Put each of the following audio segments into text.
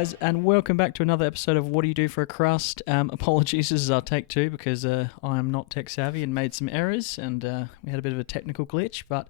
guys, and welcome back to another episode of What Do You Do for a Crust? Apologies, this is our take two because I am not tech savvy and made some errors, and we had a bit of a technical glitch. But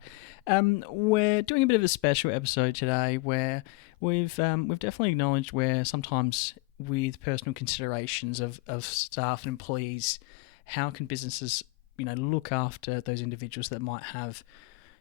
we're doing a bit of a special episode today where we've definitely acknowledged where sometimes with personal considerations of staff and employees, how can businesses look after those individuals that might have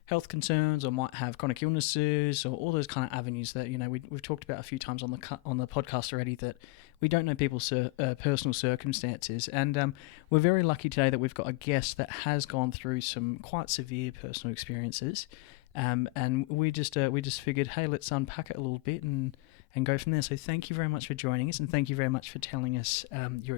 health concerns or might have chronic illnesses or all those kind of avenues that we've talked about a few times on the podcast already, that we don't know people's personal circumstances, and we're very lucky today that we've got a guest that has gone through some quite severe personal experiences, and we just figured, hey, let's unpack it a little bit and go from there. So thank you very much for joining us, and thank you very much for telling us your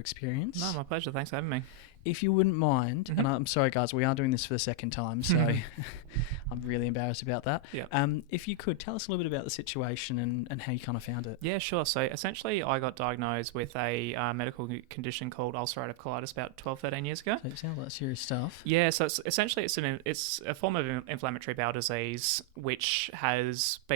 experience. No, my pleasure. Thanks for having me. If you wouldn't mind, and I'm sorry guys, we are doing this for the second time, so I'm really embarrassed about that. Yep. If you could, tell us a little bit about the situation and how you kind of found it. Yeah, sure. So essentially I got diagnosed with a medical condition called ulcerative colitis about 12, 13 years ago. So it sounds like serious stuff. Yeah, so it's a form of inflammatory bowel disease which was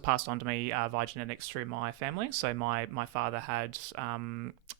passed on to me via genetics through my family. So my father had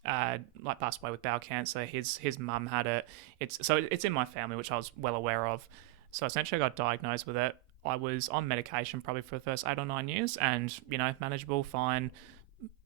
passed away with bowel cancer. His mum had it. It's in my family, which I was well aware of. So essentially I got diagnosed with it. I was on medication probably for the first 8 or 9 years, and manageable, fine.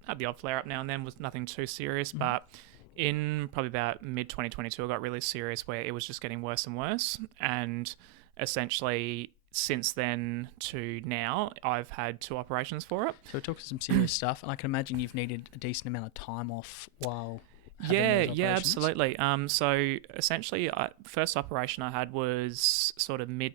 Had the odd flare up now and then, was nothing too serious, but in probably about mid 2022 I got really serious where it was just getting worse and worse, and essentially since then to now I've had 2 operations for it. So it took some serious stuff, and I can imagine you've needed a decent amount of time off while Yeah, absolutely. So essentially, first operation I had was sort of mid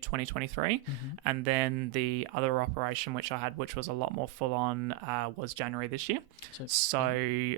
2023, and then the other operation which I had, which was a lot more full on, was January this year. So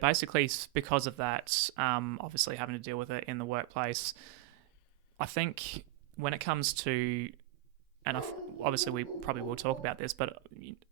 basically because of that, obviously having to deal with it in the workplace, I think when it comes to, and obviously we probably will talk about this, but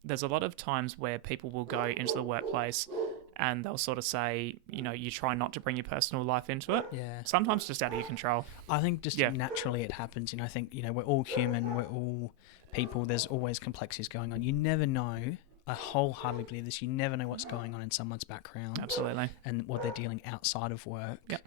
there's a lot of times where people will go into the workplace and they'll sort of say, you try not to bring your personal life into it. Yeah. Sometimes just out of your control. I think just naturally it happens. I think, we're all human, we're all people. There's always complexities going on. You never know. I wholeheartedly believe this. You never know what's going on in someone's background. Absolutely. And what they're dealing outside of work. Yep.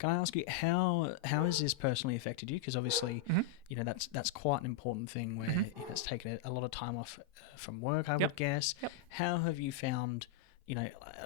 Can I ask you, how has this personally affected you? Because obviously, that's quite an important thing where it's taken a lot of time off from work, I would guess. Yep. How have you found...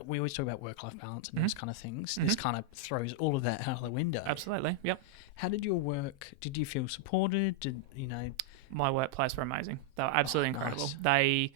we always talk about work-life balance and those kind of things. This kind of throws all of that out of the window. Absolutely, yep. How did your work... Did you feel supported? My workplace were amazing. They were absolutely incredible. Nice.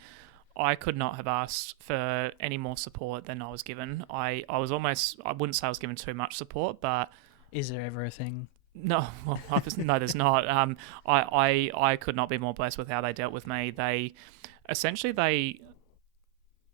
I could not have asked for any more support than I was given. I wouldn't say I was given too much support, but... Is there ever a thing? No, well, no, there's not. I could not be more blessed with how they dealt with me.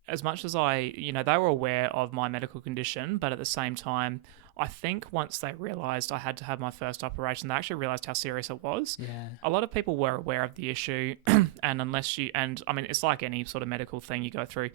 As much as they were aware of my medical condition, but at the same time, I think once they realised I had to have my first operation, they actually realised how serious it was. Yeah. A lot of people were aware of the issue, and it's like any sort of medical thing you go through,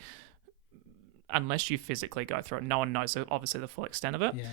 unless you physically go through it, no one knows obviously the full extent of it. Yeah.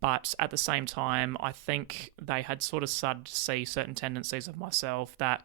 But at the same time, I think they had sort of started to see certain tendencies of myself that,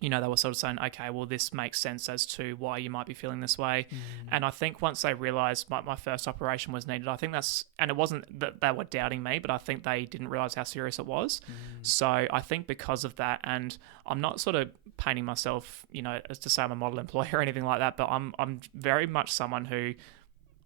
they were sort of saying, okay, well, this makes sense as to why you might be feeling this way. And I think once they realised my first operation was needed, I think and it wasn't that they were doubting me, but I think they didn't realise how serious it was. So I think because of that, and I'm not sort of painting myself, as to say I'm a model employee or anything like that, but I'm very much someone who,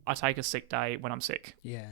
I take a sick day when I'm sick. Yeah.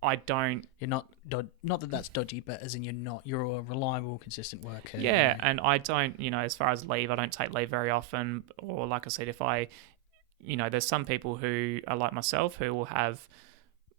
I don't... You're not that that's dodgy, but as in you're a reliable, consistent worker. Yeah, and I don't, as far as leave, I don't take leave very often. Or like I said, if there's some people who are like myself who will have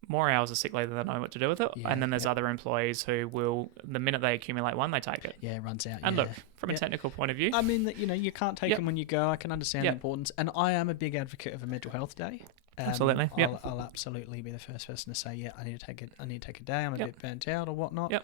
more hours of sick leave than they know what to do with it. Yeah, and then there's other employees who will, the minute they accumulate one, they take it. Yeah, it runs out. And look, from a technical point of view... I mean, you can't take them when you go. I can understand the importance. And I am a big advocate of a mental health day. Absolutely. I'll absolutely be the first person to say, I need to take a day. I'm a bit burnt out or whatnot. Yep.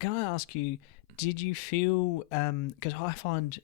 Can I ask you, did you feel? Because I find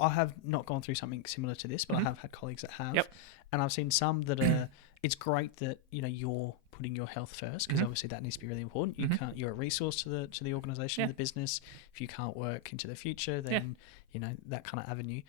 I have not gone through something similar to this, but I have had colleagues that have. Yep. And I've seen some that are, it's great that, you're putting your health first, because obviously that needs to be really important. You're a resource to the organization, the business. If you can't work into the future, then, that kind of avenue.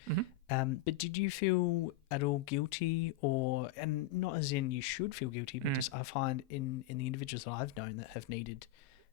But did you feel at all guilty, and not as in you should feel guilty, but just I find in the individuals that I've known that have needed,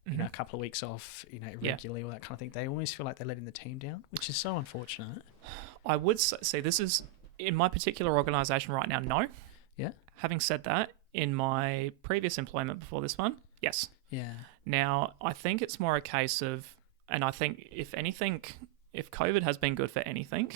a couple of weeks off, regularly or that kind of thing, they always feel like they're letting the team down, which is so unfortunate. I would say this is, in my particular organisation right now, no. Yeah. Having said that, in my previous employment before this one, yes. Yeah. Now, I think it's more a case of, and I think if anything, if COVID has been good for anything,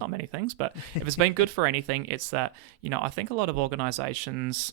not many things, but if it's been good for anything, it's that, I think a lot of organisations,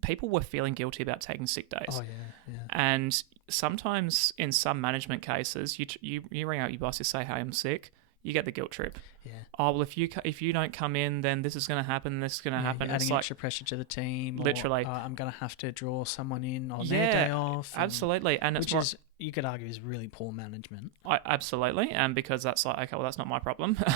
people were feeling guilty about taking sick days. Oh, yeah. And sometimes in some management cases, you ring out your boss, you say, hey, I'm sick, you get the guilt trip. Yeah. Oh, well, if you don't come in, then this is going to happen, this is going to happen. You're adding it's extra pressure to the team. Literally. Or, I'm going to have to draw someone in on their day off. Absolutely. And which is, you could argue, is really poor management. Absolutely. And because that's like, okay, well, that's not my problem.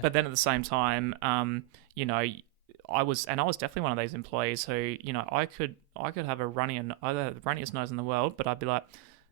But then at the same time, I was definitely one of these employees who, I could have the runniest nose in the world, but I'd be like,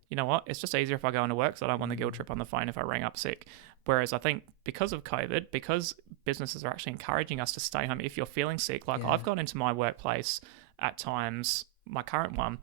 you know what, it's just easier if I go into work, so I don't want the guilt trip on the phone if I ring up sick. Whereas I think because of COVID, because businesses are actually encouraging us to stay home if you're feeling sick, I've gone into my workplace at times, my current one,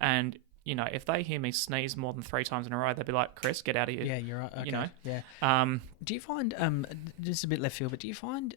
and if they hear me sneeze more than 3 times in a row, they'd be like, Chris, get out of here. Yeah, you're right. Okay. Yeah. Do you find, just a bit left field, but do you find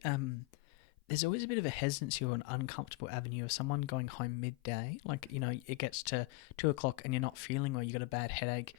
there's always a bit of a hesitancy or an uncomfortable avenue of someone going home midday? It gets to 2:00 and you're not feeling well, you got a bad headache.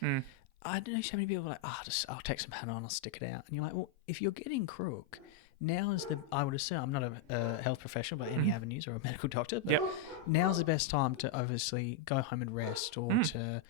I don't know, so many people are like, I'll take some Panadol, I'll stick it out. And you're like, well, if you're getting crook, now is I would assume, I'm not a health professional by any avenues or a medical doctor, but now's the best time to obviously go home and rest, or to,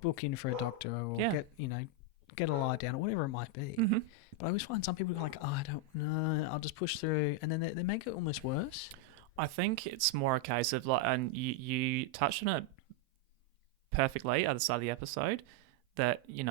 book in for a doctor, or get a lie down, or whatever it might be. But I always find some people go like, I don't know, I'll just push through, and then they make it almost worse. I think it's more a case of and you touched on it perfectly at the start of the episode, that you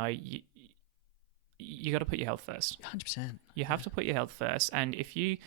got to put your health first. 100%. You have to put your health first, and if you're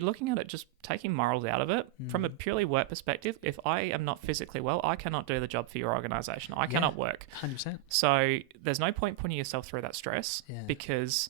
looking at it, just taking morals out of it, from a purely work perspective, if I am not physically well, I cannot do the job for your organisation. I cannot work. 100%. So there's no point putting yourself through that stress, because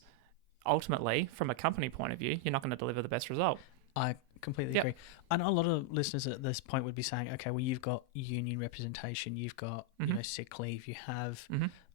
ultimately, from a company point of view, you're not going to deliver the best result. I completely agree. I know a lot of listeners at this point would be saying, okay, well, you've got union representation, you've got sick leave, you have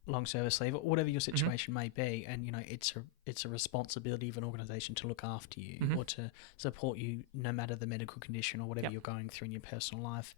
long service leave, whatever your situation may be, and it's a responsibility of an organisation to look after you or to support you, no matter the medical condition or whatever you're going through in your personal life.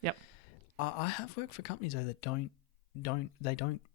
I have worked for companies though that don't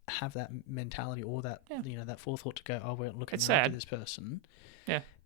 have that mentality or that that forethought to go, oh, we're looking after this person.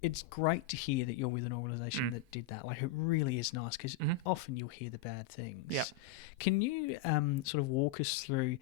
It's great to hear that you're with an organisation that did that. It really is nice, because often you'll hear the bad things. Can you sort of walk us through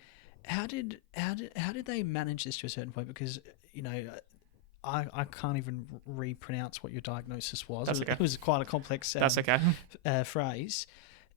how did they manage this to a certain point? Because I can't even repronounce what your diagnosis was. That's okay. It was quite a complex phrase.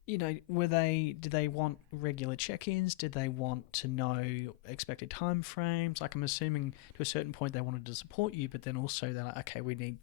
Did they want regular check-ins? Did they want to know expected time frames? I'm assuming to a certain point they wanted to support you, but then also they're like, okay, we need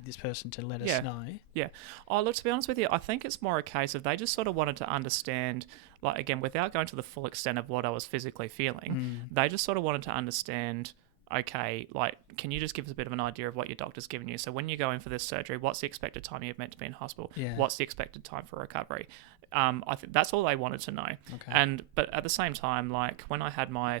this person to let us know. Yeah. Oh, look, to be honest with you, I think it's more a case of they just sort of wanted to understand, again, without going to the full extent of what I was physically feeling, they just sort of wanted to understand, okay, can you just give us a bit of an idea of what your doctor's given you? So when you go in for this surgery, what's the expected time you're meant to be in hospital? What's the expected time for recovery? I think that's all they wanted to know. Okay. But at the same time, when I had my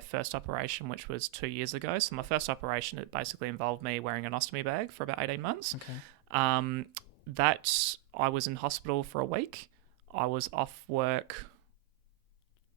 first operation, which was 2 years ago, so my first operation, it basically involved me wearing an ostomy bag for about 18 months. Okay. That I was in hospital for a week. I was off work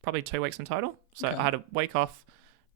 probably 2 weeks in total. So I had a week off,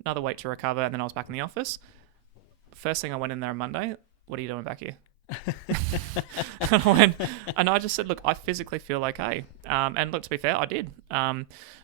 another week to recover, and then I was back in the office. First thing I went in there on Monday, what are you doing back here? and I just said, look, I physically feel okay. And look, to be fair, I did.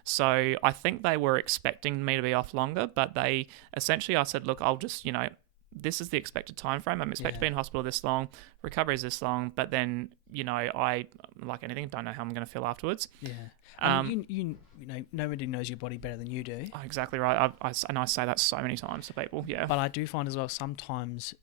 So I think they were expecting me to be off longer, but I said, look, I'll just, this is the expected time frame. I'm expected to be Yeah. in hospital this long, recovery is this long, but then, I, like anything, don't know how I'm going to feel afterwards. Yeah. I mean, you know, nobody knows your body better than you do. Exactly right. And I say that so many times to people. Yeah. But I do find as well sometimes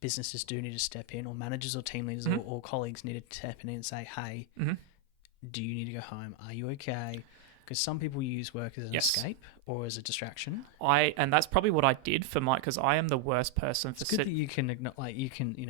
businesses do need to step in, or managers or team leaders or colleagues need to step in and say, hey, do you need to go home? Are you okay? Because some people use work as an escape or as a distraction. And that's probably what I did for because I am the worst person for It's good that you can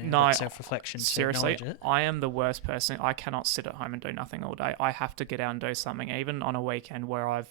No, that self-reflection. Seriously, to acknowledge it. I am the worst person. I cannot sit at home and do nothing all day. I have to get out and do something, even on a weekend where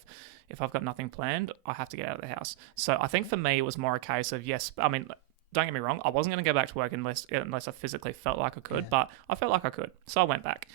if I've got nothing planned, I have to get out of the house. So I think for me, it was more a case of, I mean, don't get me wrong, I wasn't going to go back to work unless I physically felt like I could, but I felt like I could. So I went back.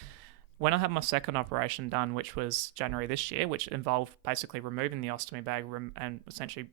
When I had my second operation done, which was January this year, which involved basically removing the ostomy bag and essentially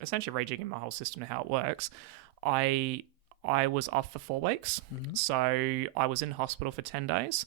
rejigging my whole system to how it works, I was off for 4 weeks. So I was in hospital for 10 days.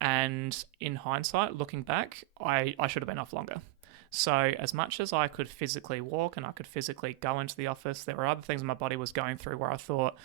And in hindsight, looking back, I should have been off longer. So as much as I could physically walk and I could physically go into the office, there were other things my body was going through where I thought,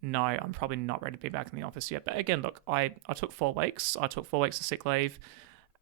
no, I'm probably not ready to be back in the office yet. But again, look, I took 4 weeks. I took 4 weeks of sick leave,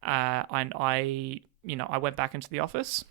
and I went back into the office.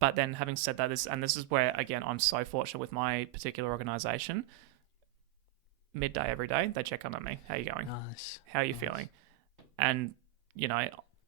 But then, having said that, this is where again I'm so fortunate with my particular organisation. Midday every day, they check on me. How are you going? Nice. How are you feeling? And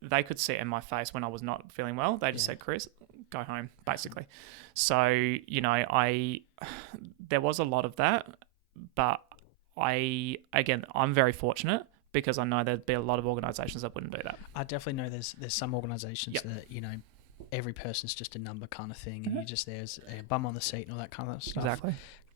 they could see it in my face when I was not feeling well. They just said, Chris, go home, basically. So there was a lot of that. But I'm very fortunate because I know there'd be a lot of organisations that wouldn't do that. I definitely know there's some organisations that, every person's just a number kind of thing, and you're just there as a bum on the seat and all that kind of stuff. Exactly.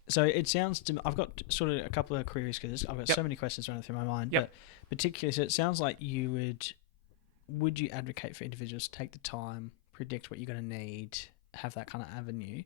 So it sounds to me, I've got sort of a couple of queries because I've got so many questions running through my mind. But particularly, so it sounds like would you advocate for individuals to take the time, predict what you're going to need, have that kind of avenue?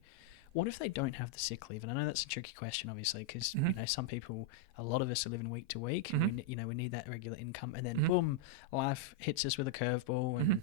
What if they don't have the sick leave? And I know that's a tricky question, obviously, because some people, a lot of us are living week to week, and we need that regular income, and then boom, life hits us with a curveball, and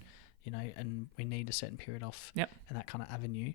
and we need a certain period off, and that kind of avenue.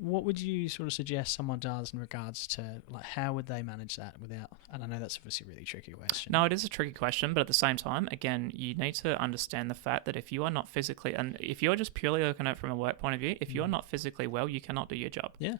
What would you sort of suggest someone does in regards to, like, how would they manage that without? And I know that's obviously a really tricky question. No, it is a tricky question, but at the same time, again, you need to understand the fact that if you are not physically, and if you're just purely looking at it from a work point of view, if you're not physically well, you cannot do your job. Yeah.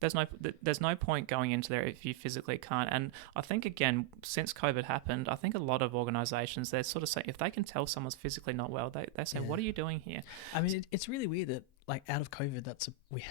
There's no point going into there if you physically can't. And I think, again, since COVID happened, I think a lot of organisations, they're sort of saying, if they can tell someone's physically not well, they say, what are you doing here? I mean, it's really weird that, like, out of COVID,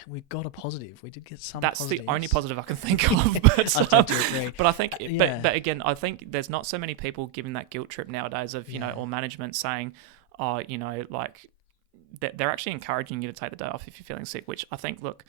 we got a positive. We did get some That's positives. the only positive I can think of. But, I tend to agree. But I think, but again, I think there's not so many people giving that guilt trip nowadays of, or management saying, like, they're actually encouraging you to take the day off if you're feeling sick, which I think, look,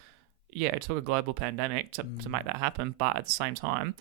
it took a global pandemic to make that happen, but at the same time,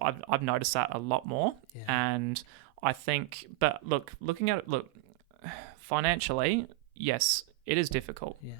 I've noticed that a lot more, and I think. But looking at it, financially, yes, it is difficult. Yeah,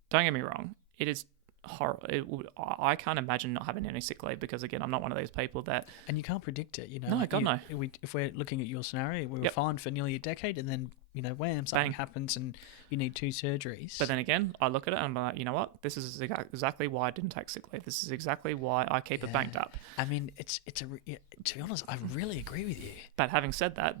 don't get me wrong, it is horrible. I can't imagine not having any sick leave because, again, I'm not one of these people that. And you can't predict it, No, God, no. If we're looking at your scenario, we were fine for nearly a decade, and then wham, something happens, and you need 2 surgeries. But then again, I look at it and I'm like, you know what? This is exactly why I didn't take sick leave. This is exactly why I keep it banked up. I mean, to be honest, I really agree with you. But having said that,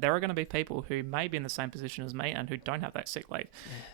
there are going to be people who may be in the same position as me and who don't have that sick leave.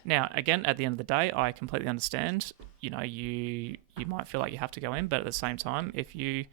Now, again, at the end of the day, I completely understand. You might feel like you have to go in, but at the same time, if you...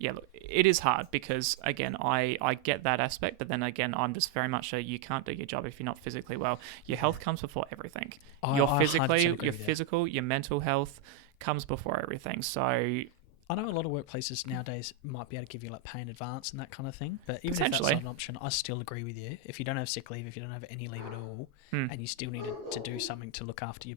Yeah, look, it is hard because, again, I get that aspect, but then again, I'm just very much you can't do your job if you're not physically well. Your health comes before everything. Your physical, your mental health comes before everything. So I know a lot of workplaces nowadays might be able to give you like pay in advance and that kind of thing, but even if that's not an option, I still agree with you. If you don't have sick leave, if you don't have any leave at all, and you still need to do something to look after your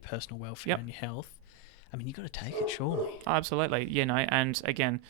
personal welfare and your health, I mean, you've got to take it, surely. Absolutely, and again,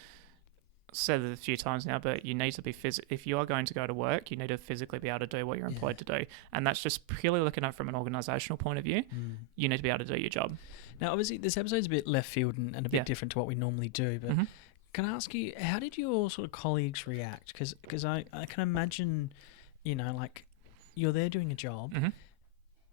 said it a few times now, but you need to be if you are going to go to work, you need to physically be able to do what you're employed to do, and that's just purely looking at it from an organisational point of view. You need to be able to do your job. Now, obviously, this episode's a bit left field and a bit different to what we normally do, but can I ask you, how did your sort of colleagues react? Because I can imagine, like, you're there doing a job,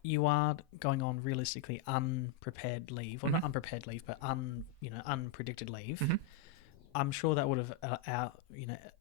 you are going on realistically unprepared leave, or not Mhm. unprepared leave, but unpredicted leave. Mhm. I'm sure that would have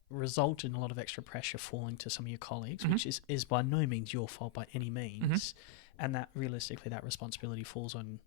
resulted in a lot of extra pressure falling to some of your colleagues, Mhm. which is by no means your fault by any means. Mhm. And that realistically, that responsibility falls on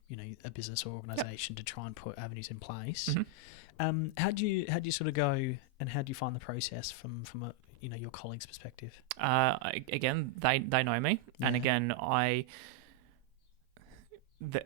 a business or organisation to try and put avenues in place. How do you sort of go, and how do you find the process from a your colleagues' perspective? Again, they know me, and Yeah. again,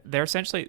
they're essentially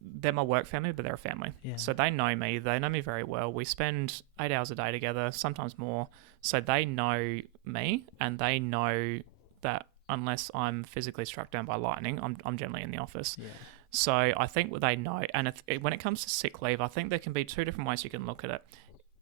they're my work family, but they're a family. Yeah. So they know me. They know me very well. We spend 8 hours a day together, sometimes more. So they know me, and they know that unless I'm physically struck down by lightning, I'm generally in the office. Yeah. So I think what they know, and when it comes to sick leave, I think there can be two different ways you can look at it.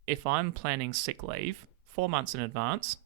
If I'm planning sick leave 4 months in advance,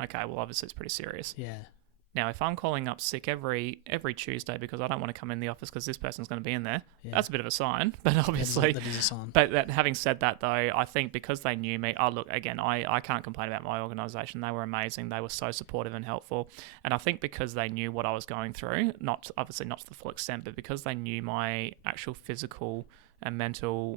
okay, well obviously it's pretty serious. Yeah. Now, if I'm calling up sick every Tuesday because I don't want to come in the office because this person's going to be in there, Yeah. that's a bit of a sign. But obviously, that is a sign. But having said that, though, I think because they knew me, look, again, I can't complain about my organisation. They were amazing. They were so supportive and helpful. And I think because they knew what I was going through, obviously not to the full extent, but because they knew my actual physical and mental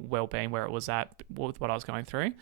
well-being, where it was at with what I was going through,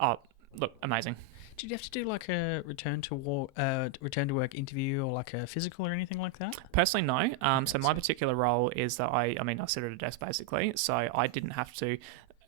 look, amazing. Did you have to do like a return to work interview or like a physical or anything like that? Personally, no. So my particular role is that I sit at a desk basically. So I didn't have to.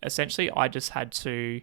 Essentially, I just had to.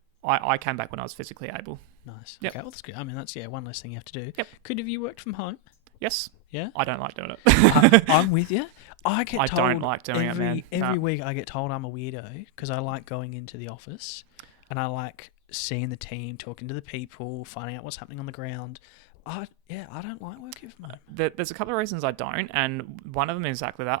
I came back when I was physically able. Nice. Yep. Okay, well that's good. I mean, that's one less thing you have to do. Yep. Could have you worked from home? Yes. Yeah. I don't like doing it. I'm with you. I don't like doing it, man. Every week I get told I'm a weirdo because I like going into the office and I like seeing the team, talking to the people, finding out what's happening on the ground. I don't like working from home. There's a couple of reasons I don't, and one of them is exactly that.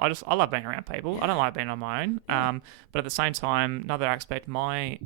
I love being around people. Yeah. I don't like being on my own. Yeah. But at the same time, another aspect, my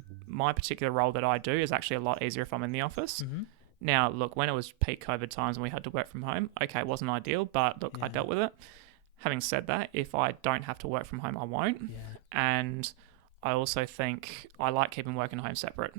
particular role that I do is actually a lot easier if I'm in the office. Mm-hmm. Now, look, when it was peak COVID times and we had to work from home, okay, it wasn't ideal, but look, I dealt with it. Having said that, if I don't have to work from home, I won't. Yeah. And I also think I like keeping work and home separate.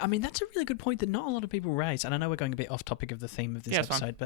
I mean, that's a really good point that not a lot of people raise. And I know we're going a bit off topic of the theme of this episode,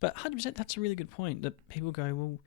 but 100% that's a really good point that people go, well,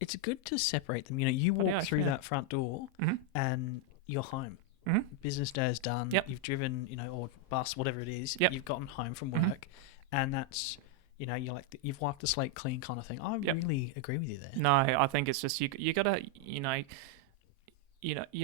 it's good to separate them. You walk through that front door and you're home. Mm-hmm. Business day is done. Yep. You've driven, or bus, whatever it is. Yep. You've gotten home from work, and that's, you're like you've wiped the slate clean kind of thing. I really agree with you there. No, I think it's just you gotta, you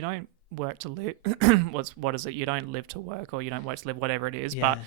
don't work to live. What is it? You don't live to work, or you don't work to live, whatever it is. Yeah.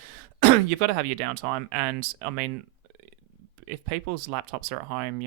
But you've got to have your downtime. And I mean, if people's laptops are at home,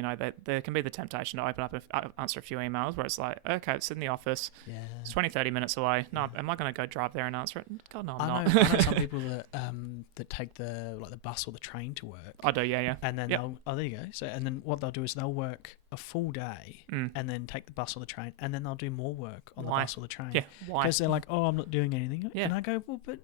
there can be the temptation to open up and answer a few emails where it's like, okay, it's in the office. Yeah. It's 20, 30 minutes away. No, am I going to go drive there and answer it? God, no, I'm I not. know some people that take the bus or the train to work. I do, yeah. And then there you go. So and then what they'll do is they'll work a full day and then take the bus or the train, and then they'll do more work on the bus or the train. Yeah, why? Because they're like, oh, I'm not doing anything. Yeah. And I go, well, but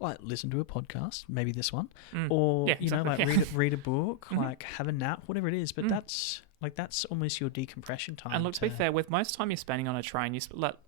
like listen to a podcast, maybe this one, Mm. or Yeah, exactly, read a book, Mhm. like have a nap, whatever it is. But that's almost your decompression time. And look, to be fair, with most time you're spending on a train,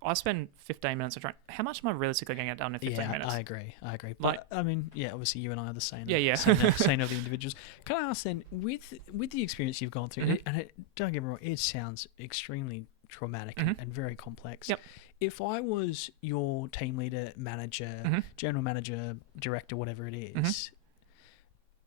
I spend 15 minutes on a train. How much am I realistically going to get done in 15 minutes? I agree. But I mean, obviously you and I are the same. Yeah. Same of the individuals. Can I ask then, with the experience you've gone through, and don't get me wrong, it sounds extremely traumatic and very complex. Yep. If I was your team leader, manager, general manager, director, whatever it is,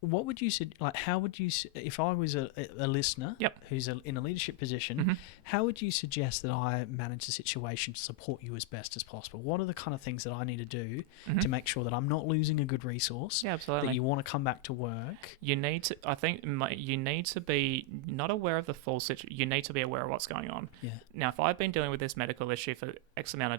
what would you say? Like, how would you? If I was a listener, who's in a leadership position, how would you suggest that I manage the situation to support you as best as possible? What are the kind of things that I need to do to make sure that I'm not losing a good resource? Yeah, absolutely. That you want to come back to work. You need to. I think you need to be not aware of the full situation. You need to be aware of what's going on. Yeah. Now, if I've been dealing with this medical issue for X amount of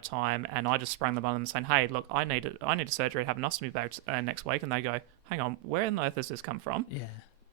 time, and I just sprung them on them saying, "Hey, look, I need a surgery, have an ostomy bag next week," and they go, "Hang on, where on earth has this come from?" Yeah.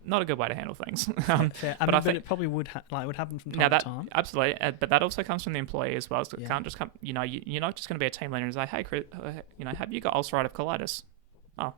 Not a good way to handle things. Fair. But it probably would would happen from time to time. Absolutely, but that also comes from the employee as well. So it can't just come. You're not just going to be a team leader and say, "Hey, Chris, have you got ulcerative colitis?" Oh,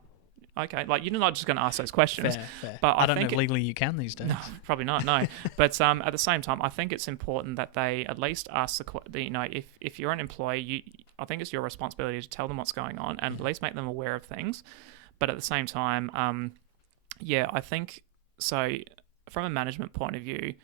okay. Like you're not just going to ask those questions. Fair. But I don't know if legally you can these days. No, probably not. No, but at the same time, I think it's important that they at least ask if you're an employee, I think it's your responsibility to tell them what's going on and at least make them aware of things. But at the same time, I think so. From a management point of view,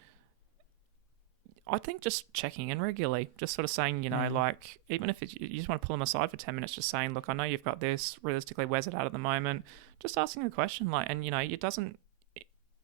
I think just checking in regularly, just sort of saying, like, even if you just want to pull them aside for 10 minutes, just saying, look, I know you've got this. Realistically, where's it at the moment? Just asking a question, like, and,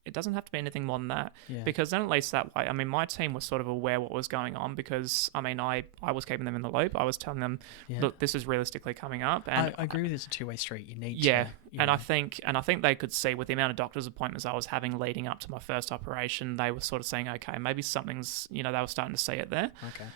it doesn't have to be anything more than that, because then at least that way, I mean, my team was sort of aware what was going on, because, I mean, I was keeping them in the loop. I was telling them, look, this is realistically coming up. And I agree with it's a two-way street. You need to. And I think they could see with the amount of doctor's appointments I was having leading up to my first operation, they were sort of saying, okay, maybe something's, they were starting to see it there. Okay.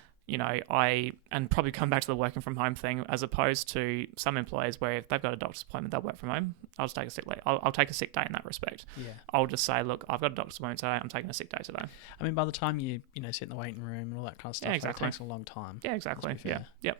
And probably come back to the working from home thing, as opposed to some employers where if they've got a doctor's appointment, they'll work from home. I'll just take a sick leave. I'll take a sick day in that respect. Yeah. I'll just say, look, I've got a doctor's appointment today. I'm taking a sick day today. I mean, by the time you sit in the waiting room and all that kind of stuff, it takes a long time. Yeah, exactly. Yeah. Yep.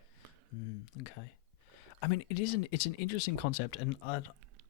Okay. I mean, it's an interesting concept, and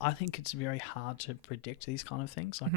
I think it's very hard to predict these kind of things. Like,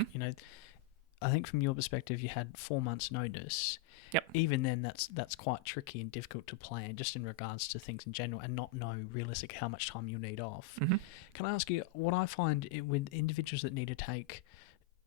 I think from your perspective, you had 4 months notice. Yep. Even then, that's quite tricky and difficult to plan, just in regards to things in general, and not know realistically how much time you'll need off. Mm-hmm. Can I ask you, what I find with individuals that need to take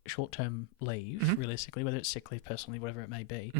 short-term leave, realistically, whether it's sick leave, personally, whatever it may be,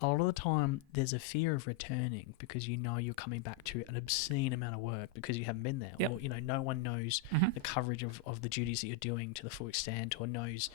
a lot of the time there's a fear of returning, because you're coming back to an obscene amount of work because you haven't been there. Yep. Or, no one knows the coverage of the duties that you're doing to the full extent, or knows,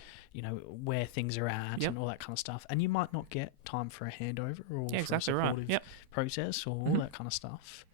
where things are at and all that kind of stuff. And you might not get time for a handover or for a supportive process or all that kind of stuff.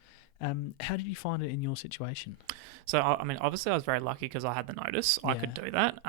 How did you find it in your situation? So, I mean, obviously I was very lucky because I had the notice. I could do that.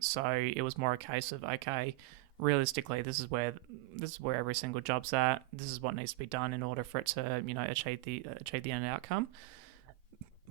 So it was more a case of, okay, realistically, this is where every single job's at. This is what needs to be done in order for it to, achieve the end outcome.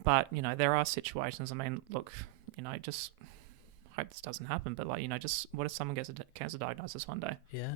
But, there are situations, I mean, look, just hope this doesn't happen, but just what if someone gets a cancer diagnosis one day? Yeah.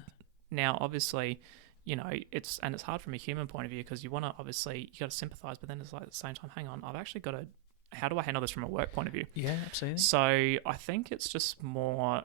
Now, obviously, it's hard from a human point of view, because you want to, obviously, you got to sympathize, but then it's like at the same time, hang on, I've actually got to, how do I handle this from a work point of view? Yeah, absolutely. So I think it's just more,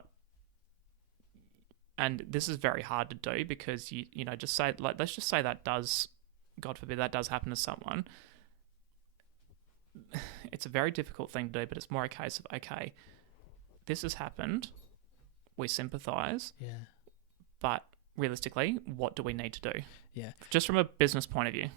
and this is very hard to do, because just say, like, let's just say that does, God forbid, that does happen to someone. It's a very difficult thing to do, but it's more a case of, okay, this has happened, we sympathize, but realistically, what do we need to do? Yeah. Just from a business point of view.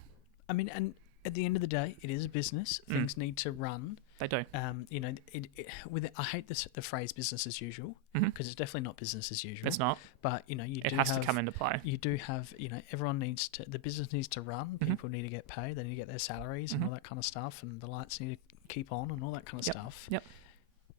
I mean, and at the end of the day, it is a business. Things need to run. They do. I hate the phrase business as usual, because it's definitely not business as usual. It's not. But, it has to come into play. You do have, everyone needs to, the business needs to run. People need to get paid. They need to get their salaries and all that kind of stuff. And the lights need to keep on and all that kind of stuff. Yep.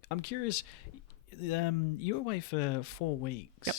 I'm curious, you were away for 4 weeks. Yep.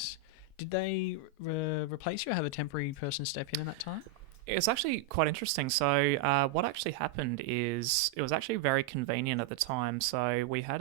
Did they replace you or have a temporary person step in that time? It's actually quite interesting. So what actually happened is it was actually very convenient at the time. So we had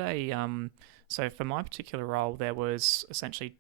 so for my particular role, there was essentially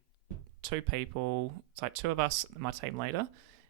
2 people. It's like 2 of us, my team leader.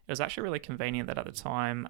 It was actually really convenient that at the time,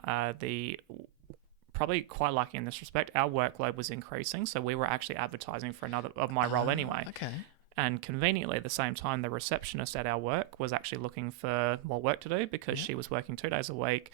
probably quite lucky in this respect, our workload was increasing. So we were actually advertising for another of my role anyway. Okay. And conveniently, at the same time, the receptionist at our work was actually looking for more work to do, because she was working 2 days a week.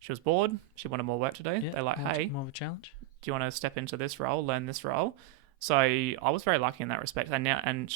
She was bored. She wanted more work to do. They're like, hey, more of a challenge. Do you want to step into this role, learn this role? So I was very lucky in that respect. And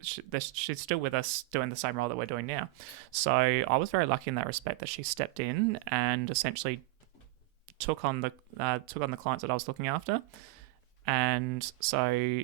she's still with us doing the same role that we're doing now. So I was very lucky in that respect that she stepped in and essentially took on the clients that I was looking after. And so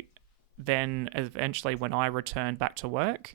then eventually, when I returned back to work,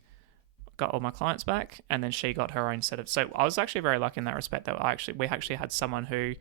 got all my clients back, and then she got her own set of. So I was actually very lucky in that respect that we actually had someone who,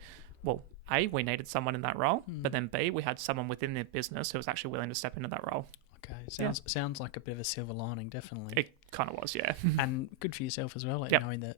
well, A, we needed someone in that role, but then B, we had someone within the business who was actually willing to step into that role. Okay, sounds like a bit of a silver lining, definitely. It kind of was, yeah. And good for yourself as well, knowing that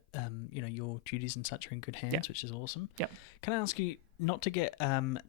your duties and such are in good hands, which is awesome. Yep. Can I ask you, not to get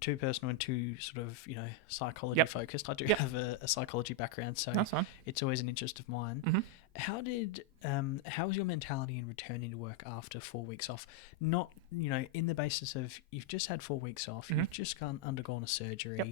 too personal and too sort of psychology focused? I do have a psychology background, so that's fine. It's always an interest of mine. Mm-hmm. How was your mentality in returning to work after 4 weeks off? Not in the basis of you've just had 4 weeks off, you've just undergone a surgery. Yep.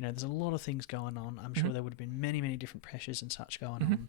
There's a lot of things going on. I'm sure there would have been many, many different pressures and such going on.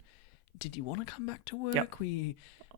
Did you want to come back to work? Yep.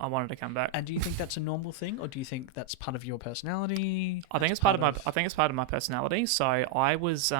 I wanted to come back. And do you think that's a normal thing, or do you think that's part of your personality? I think it's part of my personality. So I was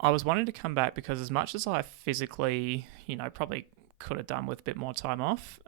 wanting to come back because as much as I physically, probably could have done with a bit more time off,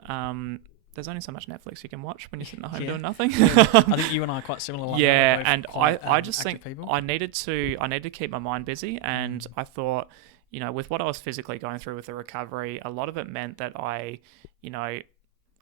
there's only so much Netflix you can watch when you're sitting at home Yeah. doing nothing. I think you and I are quite similar. Like Yeah, we're both and quite, I just active think people. I needed to keep my mind busy, and I thought, you know, with what I was physically going through with the recovery, a lot of it meant that I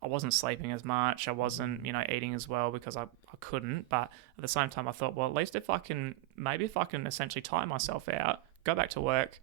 wasn't sleeping as much. I wasn't, eating as well because I couldn't. But at the same time, I thought, well, at least if I can essentially tire myself out, go back to work,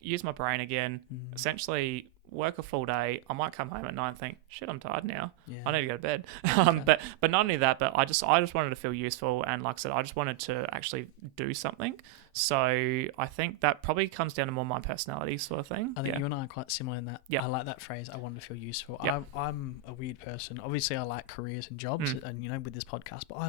use my brain again, essentially work a full day. I might come home at night and think, shit, I'm tired now. Yeah. I need to go to bed. Okay. But not only that, but I just wanted to feel useful, and like I said, I just wanted to actually do something. So I think that probably comes down to more my personality sort of thing. I think you and I are quite similar in that. Yeah. I like that phrase. I wanted to feel useful. Yeah. I'm a weird person. Obviously, I like careers and jobs, and with this podcast. But I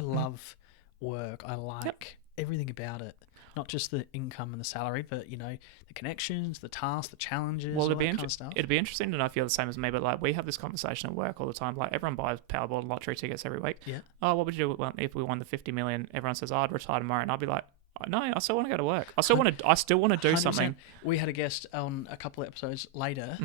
love work. I like everything about it. Not just the income and the salary, but the connections, the tasks, the challenges, all that kind of stuff. It'd be interesting to know if you're the same as me. But like, we have this conversation at work all the time. Like, everyone buys Powerball and lottery tickets every week. Yeah. Oh, what would you do if we won the 50 million? Everyone says, oh, I'd retire tomorrow, and I'd be like, no, I still want to go to work. I still want to do 100%. something. We had a guest on a couple of episodes later,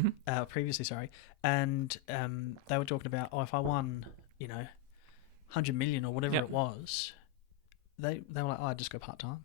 previously, sorry, and they were talking about, if I won, 100 million or whatever it was, they were like, I'd just go part time,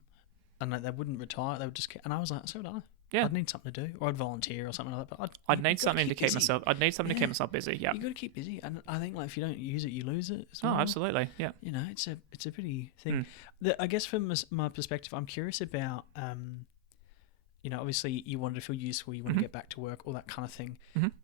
and they wouldn't retire. They would just, and I was like, so would I. Yeah. I'd need something to do, or I'd volunteer or something like that. But I'd need something to keep myself. I'd need something to keep myself busy. Yeah. You got to keep busy, and I think if you don't use it, you lose it. As Oh, well. absolutely. Yeah. It's a pretty thing. I guess from my perspective, I'm curious about, obviously you wanted to feel useful, you want to get back to work, all that kind of thing.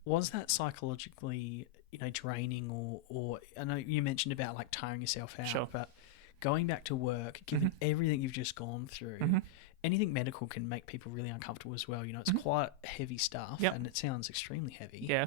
Was that psychologically, draining, or I know you mentioned about like tiring yourself out, but going back to work, given everything you've just gone through. Anything medical can make people really uncomfortable as well. It's quite heavy stuff, and it sounds extremely heavy. Yeah.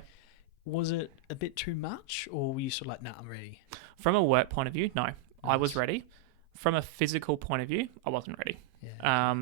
Was it a bit too much, or were you sort of like, nah, I'm ready? From a work point of view, no. Nice. I was ready. From a physical point of view, I wasn't ready. Yeah.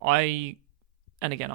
And again,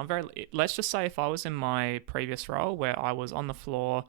let's just say if I was in my previous role where I was on the floor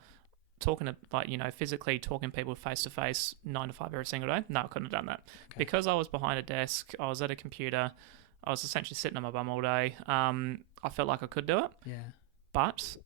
talking to, physically talking to people face to face 9 to 5 every single day, no, I couldn't have done that. Okay. Because I was behind a desk, I was at a computer, I was essentially sitting on my bum all day. I felt like I could do it. Yeah. But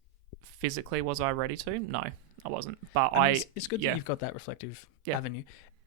physically, was I ready to? No, I wasn't. But it's good that you've got that reflective avenue.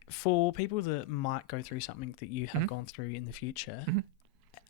For people that might go through something that you have gone through in the future,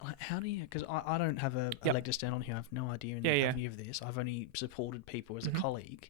like how do you? Because I don't have a leg to stand on here. I have no idea any of this. I've only supported people as a colleague.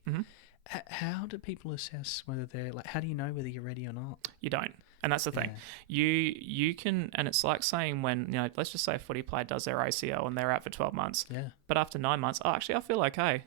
How do people assess whether they're like? How do you know whether you're ready or not? You don't. And that's the thing. You can, and it's like saying when, let's just say a footy player does their ACL and they're out for 12 months. Yeah. But after 9 months, actually, I feel okay.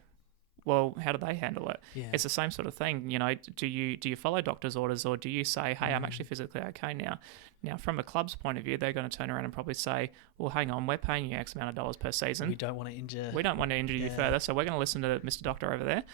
Well, how do they handle it? Yeah. It's the same sort of thing. Do you follow doctor's orders, or do you say, hey, I'm actually physically okay now? Now, from a club's point of view, they're going to turn around and probably say, well, hang on, we're paying you X amount of dollars per season. We don't want to injure you further, so we're going to listen to Mr. Doctor over there.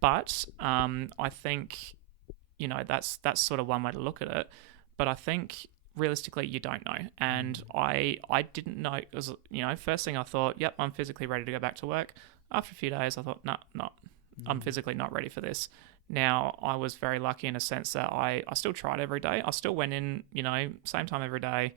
But I think, that's sort of one way to look at it. But I think realistically, you don't know. And I didn't know. It was, first thing I thought, yep, I'm physically ready to go back to work. After a few days, I thought, no, I'm physically not ready for this. Now, I was very lucky in a sense that I still tried every day. I still went in, same time every day.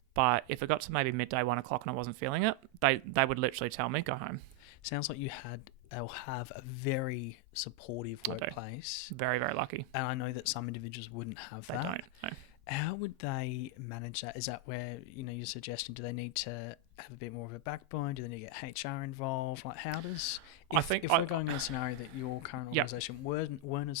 But if it got to maybe midday, 1 o'clock, and I wasn't feeling it, they would literally tell me, go home. Sounds like you have a very supportive workplace. Very, very lucky. And I know that some individuals wouldn't have that. They don't, no. How would they manage that? Is that where, you're suggesting, do they need to have a bit more of a backbone? Do they need to get HR involved? Like, how does... If we're going in a scenario that your current organisation weren't as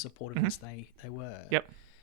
supportive as they were,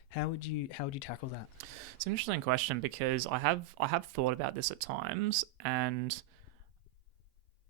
how would you tackle that? It's an interesting question, because I have thought about this at times, and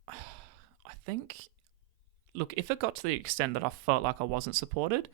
I think, look, if it got to the extent that I felt like I wasn't supported...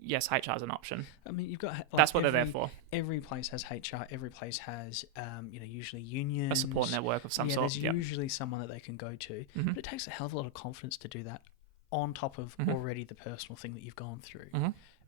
Yes, HR is an option. I mean, you've got... that's what they're there for. Every place has HR. Every place has, usually unions. A support network of some sort. There's usually someone that they can go to. But it takes a hell of a lot of confidence to do that on top of already the personal thing that you've gone through.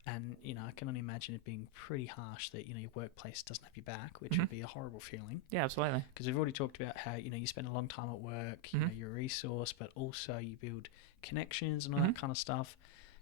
And, I can only imagine it being pretty harsh that, your workplace doesn't have you back, which would be a horrible feeling. Yeah, absolutely. Because we've already talked about how, you spend a long time at work, you're a resource, but also you build connections and all that kind of stuff.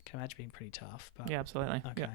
Can imagine being pretty tough. But yeah, absolutely. Okay.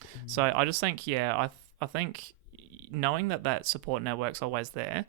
Yeah. So I just think, I think knowing that support network's always there,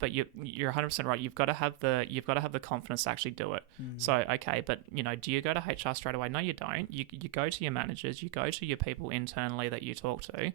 but you're 100% right. You've got to have the confidence to actually do it. So okay, but do you go to HR straight away? No, you don't. You go to your managers, you go to your people internally that you talk to,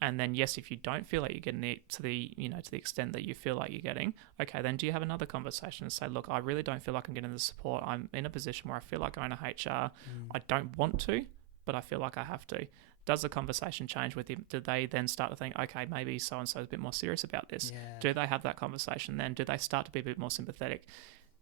and then yes, if you don't feel like you're getting it to the to the extent that you feel like you're getting, okay, then do you have another conversation and say, look, I really don't feel like I'm getting the support. I'm in a position where I feel like going to HR. I don't want to, but I feel like I have to. Does the conversation change with him? Do they then start to think, okay, maybe so-and-so is a bit more serious about this? Yeah. Do they have that conversation then? Do they start to be a bit more sympathetic?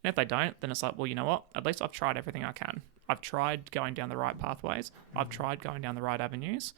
And if they don't, then it's like, well, you know what? At least I've tried everything I can. I've tried going down the right pathways. I've tried going down the right avenues,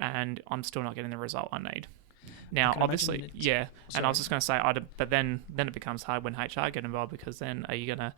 and I'm still not getting the result I need. Now, obviously, yeah. Sorry. And I was just going to say, but then it becomes hard when HR get involved, because then are you going to...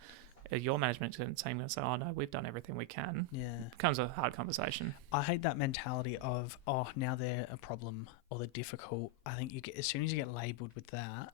your management team going to say, oh no, we've done everything we can. Yeah. It becomes a hard conversation. I hate that mentality of, oh, now they're a problem or they're difficult. I think as soon as you get labelled with that,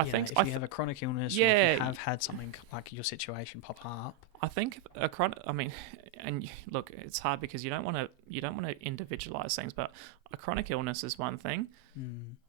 if you have a chronic illness, or if you have had something like your situation pop up. I think and look, it's hard because you don't want to individualize things, but a chronic illness is one thing.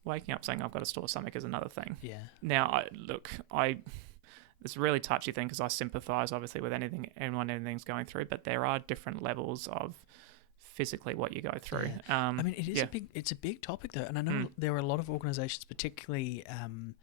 Waking up saying I've got a sore stomach is another thing. Yeah. Now, it's a really touchy thing because I sympathise obviously with anything's going through, but there are different levels of physically what you go through. Yeah. It's a big topic though, and I know there are a lot of organisations, particularly, and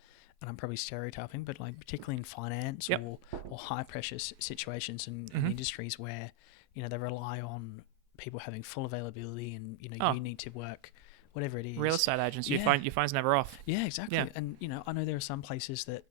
I'm probably stereotyping, but like particularly in finance or high pressure situations and industries where they rely on people having full availability, and you need to work. Whatever it is. Real estate agents, your phone's never off. Yeah, exactly. Yeah. And, I know there are some places that,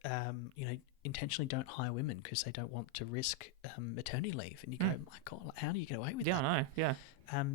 intentionally don't hire women because they don't want to risk maternity leave. And you go, my God, how do you get away with that? Yeah, I know, yeah.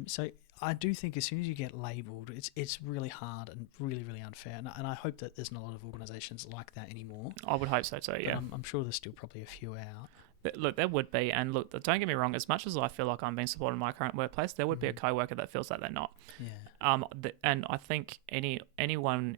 So I do think as soon as you get labelled, it's really hard and really, really unfair. And I hope that there's not a lot of organisations like that anymore. I would hope so too, yeah. I'm sure there's still probably a few out. Look, there would be, and look, don't get me wrong, as much as I feel like I'm being supported in my current workplace, there would be a co-worker that feels like they're not. Yeah. And I think anyone,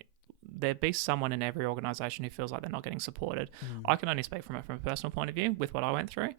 there'd be someone in every organisation who feels like they're not getting supported. I can only speak from a personal point of view with what I went through,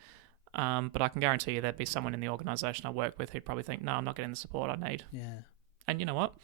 but I can guarantee you there'd be someone in the organisation I work with who'd probably think, no, I'm not getting the support I need. Yeah. And you know what?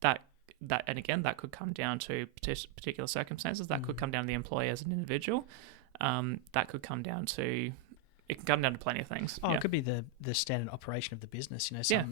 That and again, that could come down to particular circumstances. That could come down to the employee as an individual. That could come down to... It can come down to plenty of things. It could be the standard operation of the business.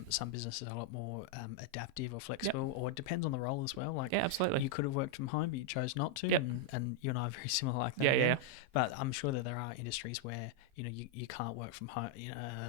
Some businesses are a lot more adaptive or flexible, or it depends on the role as well. Like, absolutely. You could have worked from home, but you chose not to, and you and I are very similar like that. Yeah. But I'm sure that there are industries where you can't work from home.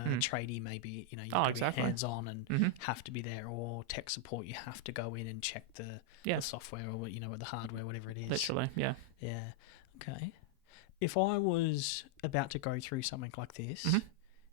A tradie maybe you be hands on and have to be there, or tech support you have to go in and check the software or the hardware, whatever it is. Literally, yeah. Okay. If I was about to go through something like this,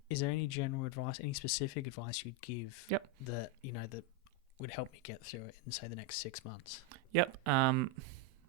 is there any general advice, any specific advice you'd give that that would help me get through it in, say, the next 6 months? From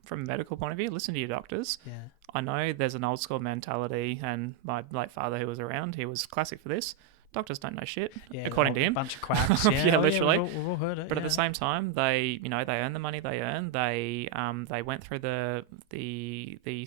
a medical point of view, listen to your doctors. Yeah. I know there's an old school mentality, and my late father, who was around, he was classic for this. Doctors don't know shit, according to him. A bunch of quacks. Literally. We've all heard it. But at the same time, they earn the money they earn. They went through the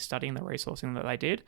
studying, the resourcing that they did.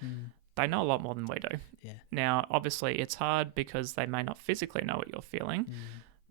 They know a lot more than we do. Yeah. Now, obviously, it's hard because they may not physically know what you're feeling,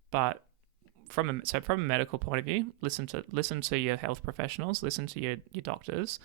but from a medical point of view, listen to your health professionals, listen to your doctors.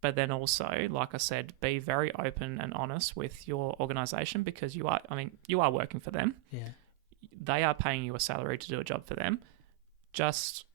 But then also, like I said, be very open and honest with your organisation, because you are working for them. Yeah. They are paying you a salary to do a job for them. Just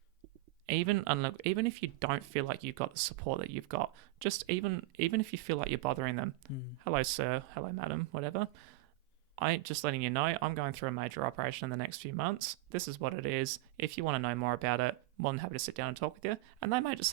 even if you don't feel like you've got the support that you've got, just even if you feel like you're bothering them, hello sir, hello madam, whatever. I'm just letting you know I'm going through a major operation in the next few months. This is what it is. If you want to know more about it, more than happy to sit down and talk with you. And they may just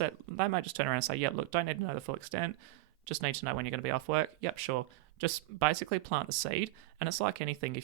turn around and say, yeah, look, don't need to know the full extent. Just need to know when you're going to be off work. Yep, sure. Just basically plant the seed. And it's like anything.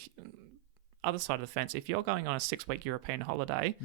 Other side of the fence, if you're going on a 6-week European holiday,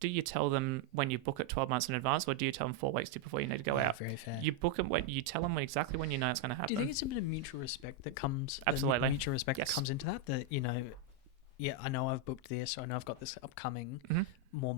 do you tell them when you book it 12 months in advance, or do you tell them 4 weeks before you need to go out? Very fair. You book them when you tell them exactly when you know it's going to happen. Do you think it's a bit of mutual respect that comes? Absolutely. Mutual respect that comes into that. That I know I've booked this, or I know I've got this upcoming. More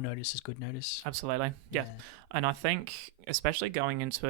notice is good notice. Absolutely. Yeah. And I think, especially going into,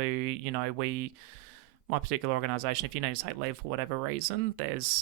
my particular organisation, if you need to take leave for whatever reason,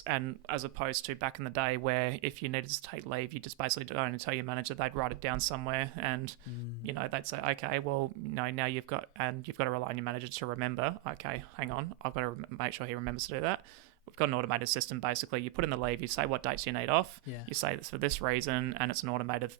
and as opposed to back in the day where if you needed to take leave, you just basically go and tell your manager, they'd write it down somewhere, and they'd say, okay, well, now you've got to rely on your manager to remember. Okay, hang on, I've got to make sure he remembers to do that. We've got an automated system. Basically, you put in the leave, you say what dates you need off, you say it's for this reason, and it's an automated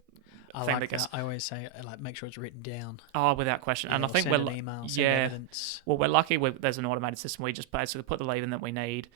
I thing like that that. I always say, make sure it's written down. Oh, without question. Yeah, and I think send an email, send evidence. Well, we're lucky there's an automated system. We just basically put the leave in that we need,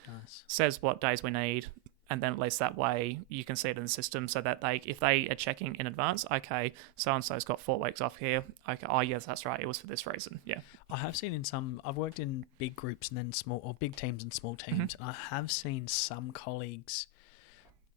says what days we need, and then at least that way you can see it in the system, so that if they are checking in advance, okay, so and so's got 4 weeks off here. Okay, oh yes, that's right, it was for this reason. Yeah, I have seen I've worked in big groups and then big teams and small teams, and I have seen some colleagues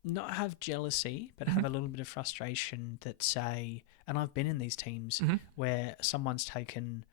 not have jealousy, but have a little bit of frustration that say, and I've been in these teams where someone's taken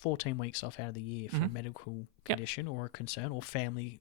14 weeks off out of the year for a medical condition or a concern or family,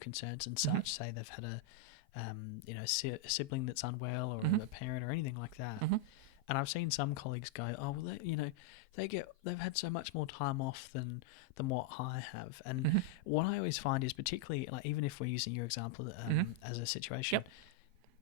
concerns and such. Say they've had a sibling that's unwell or a parent or anything like that. And I've seen some colleagues go, oh well, they've had so much more time off than what I have. And what I always find is, particularly like, even if we're using your example as a situation,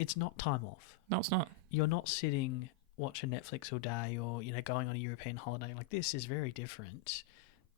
it's not time off. No, it's not. You're not sitting watching Netflix all day or going on a European holiday. Like, this is very different.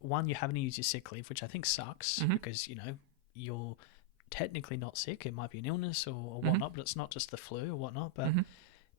One, you haven't used your sick leave, which I think sucks because you're technically not sick. It might be an illness or whatnot, but it's not just the flu or whatnot. But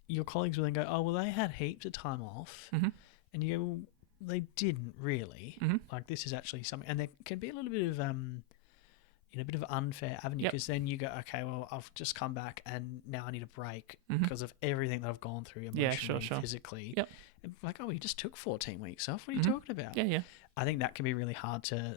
your colleagues will then go, oh well, they had heaps of time off, and you go, well, they didn't really. Like, this is actually something, and there can be a little bit of a bit of unfair avenue, because then you go, okay, well, I've just come back and now I need a break because of everything that I've gone through emotionally, physically. And like, oh, you just took 14 weeks off. What are you talking about? Yeah. I think that can be really hard to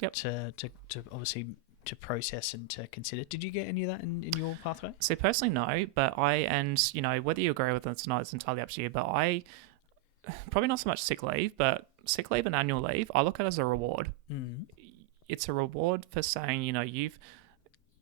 obviously to process and to consider. Did you get any of that in your pathway? See, personally, no, but whether you agree with it or not, it's entirely up to you, but I, probably not so much sick leave, but sick leave and annual leave, I look at it as a reward. It's a reward for saying,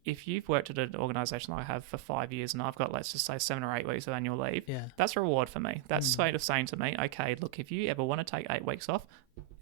if you've worked at an organisation like I have for 5 years and I've got, let's just say, 7 or 8 weeks of annual leave, that's a reward for me. That's sort of saying to me, okay, look, if you ever want to take 8 weeks off,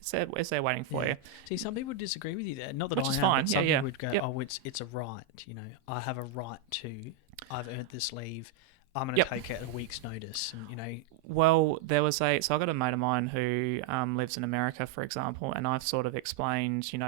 it's there waiting for you. See, some people would disagree with you there. Not that Which I is am, fine. but some people would go, oh, it's a right. I have a right to. I've earned this leave. I'm going to take it at a week's notice. And, Well, so I got a mate of mine who lives in America, for example, and I've sort of explained, she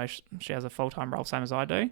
has a full-time role, same as I do.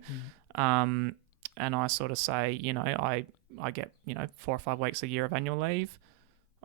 And I sort of say, I get, 4 or 5 weeks a year of annual leave.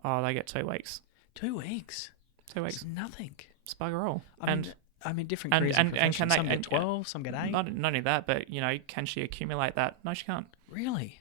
Oh, they get 2 weeks. 2 weeks? 2 weeks. It's nothing. It's bugger all. I mean, different careers and professions. Some get 12, some get 8. Not only that, but, can she accumulate that? No, she can't. Really?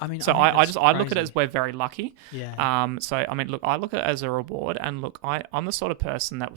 I mean, so I look at it as we're very lucky. Yeah. So I mean, look, I look at it as a reward, and look, I'm the sort of person that,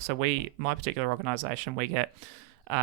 my particular organisation, we get,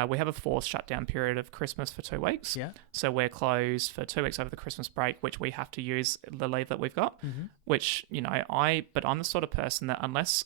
we have a forced shutdown period of Christmas for 2 weeks. Yeah. So we're closed for 2 weeks over the Christmas break, which we have to use the leave that we've got. Which but I'm the sort of person that, unless,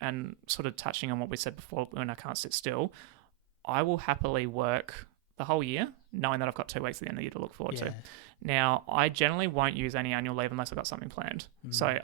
and sort of touching on what we said before, when I can't sit still, I will happily work the whole year, knowing that I've got 2 weeks at the end of the year to look forward to. Now, I generally won't use any annual leave unless I've got something planned. So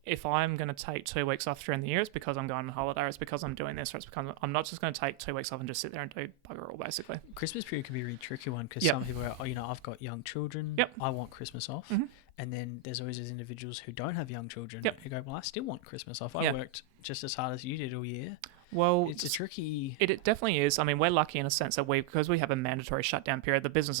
if I'm going to take 2 weeks off during the year, it's because I'm going on holiday, or it's because I'm doing this, or it's because I'm not just going to take 2 weeks off and just sit there and do bugger all, basically. Christmas period can be a really tricky one, because some people go, oh, I've got young children, I want Christmas off. And then there's always those individuals who don't have young children who go, well, I still want Christmas off. I worked just as hard as you did all year. Well, it's a tricky... It definitely is. I mean, we're lucky in a sense that because we have a mandatory shutdown period, the business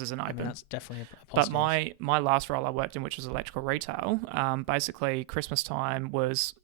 isn't open. That's definitely a positive. But my last role I worked in, which was electrical retail, basically Christmas time was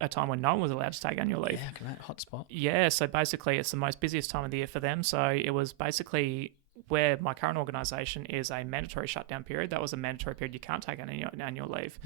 a time when no one was allowed to take annual leave. Yeah, hotspot. Yeah, so basically it's the most busiest time of the year for them. So it was basically... where my current organisation is a mandatory shutdown period. That was a mandatory period. You can't take any annual leave.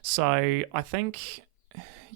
So I think,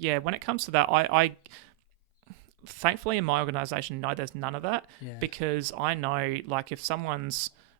when it comes to that, I thankfully in my organisation, no, there's none of that, because I know, like, if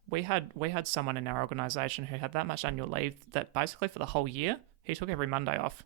we had someone in our organisation who had that much annual leave that basically for the whole year, he took every Monday off.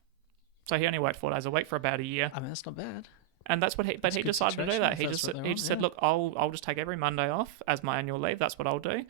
So he only worked 4 days a week for about a year. I mean, that's not bad. And that's what he decided to do that. He just said, look, I'll just take every Monday off as my annual leave. That's what I'll do.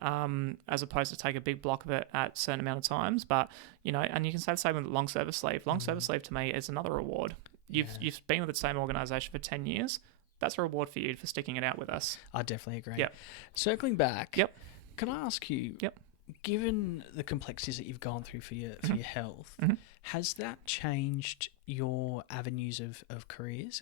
As opposed to take a big block of it at a certain amount of times. But, and you can say the same with long service leave. Long service leave to me is another reward. You've been with the same organisation for 10 years. that's a reward for you for sticking it out with us. I definitely agree. Yep. Circling back. Yep. Can I ask you? Yep. Given the complexities that you've gone through for your health, has that changed your avenues of careers?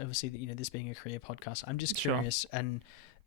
Obviously, this being a career podcast, I'm just curious, and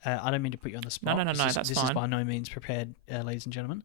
I don't mean to put you on the spot. No, that's this fine. Is by no means prepared, ladies and gentlemen.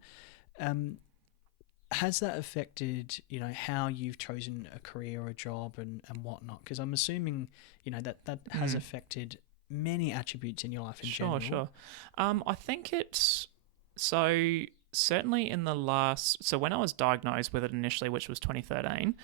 Has that affected, how you've chosen a career or a job and whatnot? Because I'm assuming, that has affected many attributes in your life in general. Sure. I think it's so. Certainly in the so when I was diagnosed with it initially, which was 2013,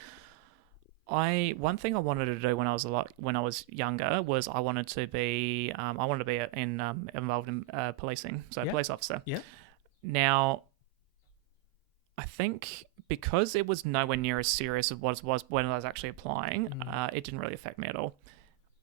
one thing I wanted to do when I was younger was I wanted to be involved in policing, so police officer. Yeah. Now, I think because it was nowhere near as serious as what it was when I was actually applying, it didn't really affect me at all.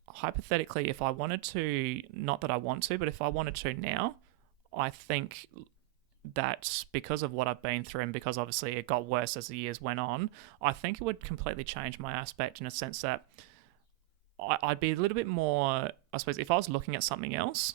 Hypothetically, if I wanted to, not that I want to, but if I wanted to now, I think that because of what I've been through and because obviously it got worse as the years went on, I think it would completely change my aspect in a sense that I'd be a little bit more, I suppose, if I was looking at something else,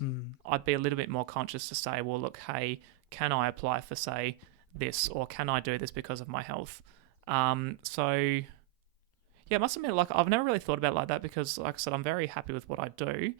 I'd be a little bit more conscious to say, well, look, hey, can I apply for, say, this, or can I do this because of my health? So, yeah, it must admit, like, I've never really thought about it like that because, like I said, I'm very happy with what I do.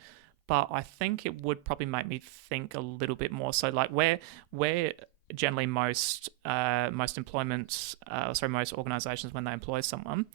But I think it would probably make me think a little bit more. So, like, where generally most organisations, when they employ someone,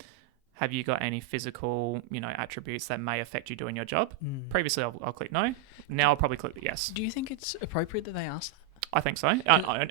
have you got any physical, attributes that may affect you doing your job? Previously, I'll click no. Now I'll probably click yes. Do you think it's appropriate that they ask that? I think so.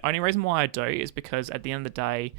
Only reason why I do is because at the end of the day,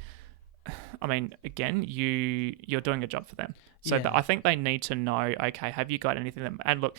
I mean, again, you're doing a job for them. So I think they need to know, okay, have you got anything that... And look...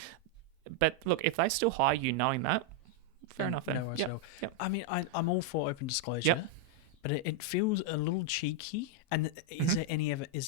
But look, if they still hire you knowing that, fair enough then. No worries at all. Yep. I mean, I'm all for open disclosure, but it feels a little cheeky. And is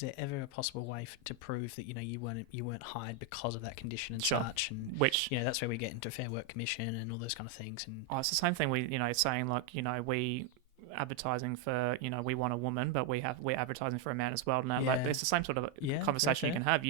there ever a possible way to prove that you weren't hired because of that condition and such? And which that's where we get into Fair Work Commission and all those kind of things. And it's the same thing. We saying like we advertising for we want a woman, but we're advertising for a man as well. Now, like it's the same sort of conversation you can have.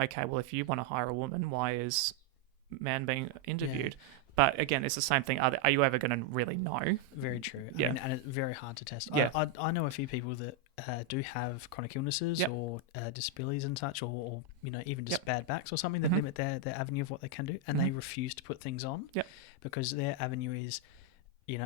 Okay, well, if you want to hire a woman, why is man being interviewed? But again, it's the same thing. Are you ever going to really know? Very true. I mean, and it's very hard to test. I know a few people that do have chronic illnesses or disabilities and such, or even just bad backs or something that limit their avenue of what they can do, and they refuse to put things on because their avenue is,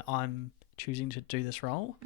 I'm choosing to do this role.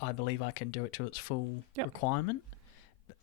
I believe I can do it to its full requirement.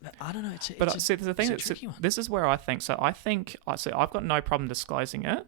But I don't know. See, the thing is, this is where I think. So I think I've got no problem disclosing it,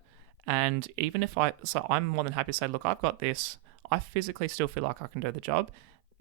and even if I'm more than happy to say, look, I've got this. I physically still feel like I can do the job.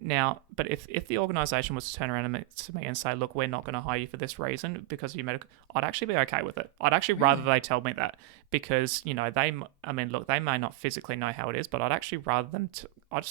Now, but if the organisation was to turn around to me and say, look, we're not going to hire you for this reason because of your medical, I'd actually be okay with it. I'd actually rather they tell me that because, they may not physically know how it is, but I'd actually rather them to, I'd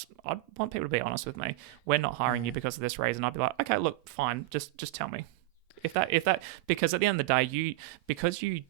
want people to be honest with me. We're not hiring you because of this reason. I'd be like, okay, look, fine. Just tell me. If that, because at the end of the day, because you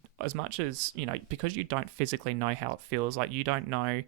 don't physically know how it feels, like you don't know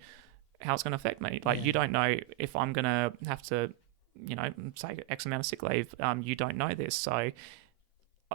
how it's going to affect me. Like you don't know if I'm going to have to, say X amount of sick leave. You don't know this. So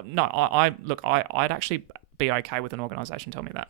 no, I'd actually be okay with an organisation telling me that.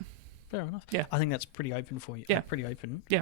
Fair enough. Yeah. I think that's pretty open for you. Yeah. Pretty open. Yeah.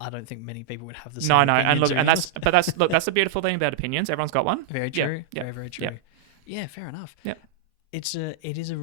I don't think many people would have the same No, and look, and that's the beautiful thing about opinions. Everyone's got one. Very true. Yeah. Very, very true. Yeah. Yeah, fair enough. Yeah. It's a bit of a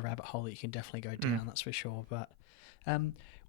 rabbit hole that you can definitely go down, that's for sure. But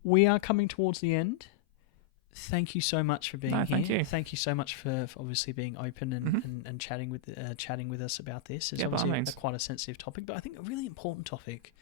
we are coming towards the end. Thank you so much for being here. Thank you. Thank you so much for obviously being open and chatting with us about this. It's obviously quite a sensitive topic, but I think a really important topic.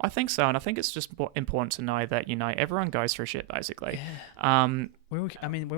I think so, and I think it's just important to know that everyone goes through shit basically. Yeah. We're all human.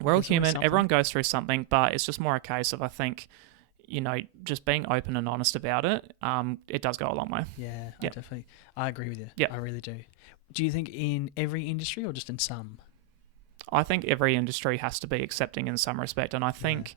We're all human. Everyone goes through something, but it's just more a case of I think just being open and honest about it. It does go a long way. Yeah, I agree with you. Yeah, I really do. Do you think in every industry or just in some? I think every industry has to be accepting in some respect, and I think,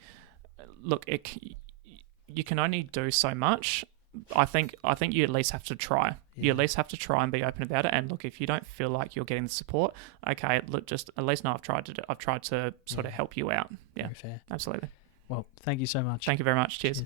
look, you can only do so much. I think you at least have to try. Yeah. You at least have to try and be open about it. And look, if you don't feel like you're getting the support, okay, look, just at least know I've tried to sort of help you out. Yeah, very fair. Absolutely. Well, thank you so much. Thank you very much. Cheers.